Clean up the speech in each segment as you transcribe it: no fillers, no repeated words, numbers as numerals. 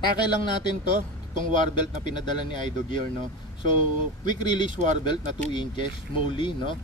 Takay lang natin itong war belt na pinadala ni Ido Gear, no. So quick release war belt na 2 inches Moly, no.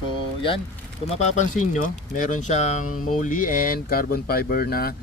So yan, kung mapapansin nyo, meron siyang Moly and carbon fiber na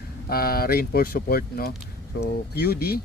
reinforced support, no. So QD.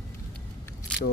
So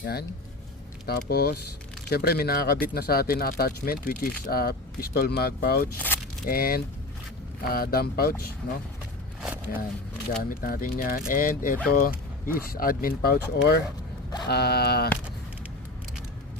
yan. Tapos syempre may nakakabit na sa atin na attachment, which is pistol mag pouch and dump pouch, no. Yan, gamit natin yan. And ito is admin pouch or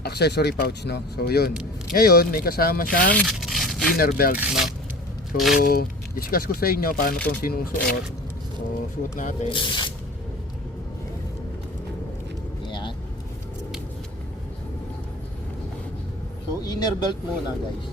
accessory pouch, no. So yun, ngayon may kasama siyang inner belt, no. So discuss ko sa inyo paano itong sinusuot. So suot natin. Yan. So inner belt muna, guys.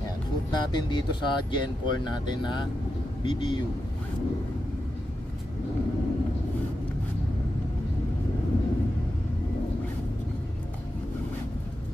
Yan, suot natin dito sa Gen 4 natin na BDU.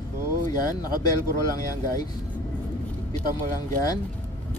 So yan, naka velcro lang yan, guys. Ipitan mo lang dyan.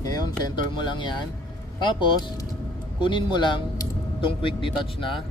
Ngayon center mo lang yan. Tapos kunin mo lang itong quick detach na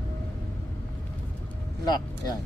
lock. Yan,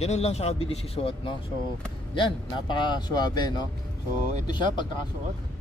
ganun lang siya kabilis isuot, no. So yan, napaka suabe, no. So ito siya pagkakasuot.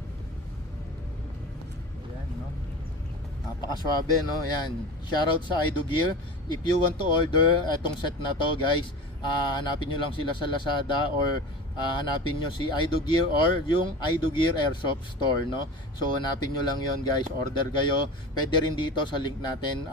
Napakaswabe, no. Yan, shoutout sa Ido Gear. If you want to order itong set na to, guys, hanapin nyo lang sila sa Lazada or hanapin nyo si Ido Gear or yung Ido Gear Airsoft Store, no. So hanapin nyo lang yon, guys, order kayo. Pwede rin dito sa link natin,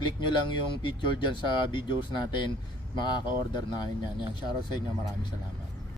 click nyo lang yung picture dyan sa videos natin, makaka-order na kayo yan. Yan, shoutout sa inyo, maraming salamat.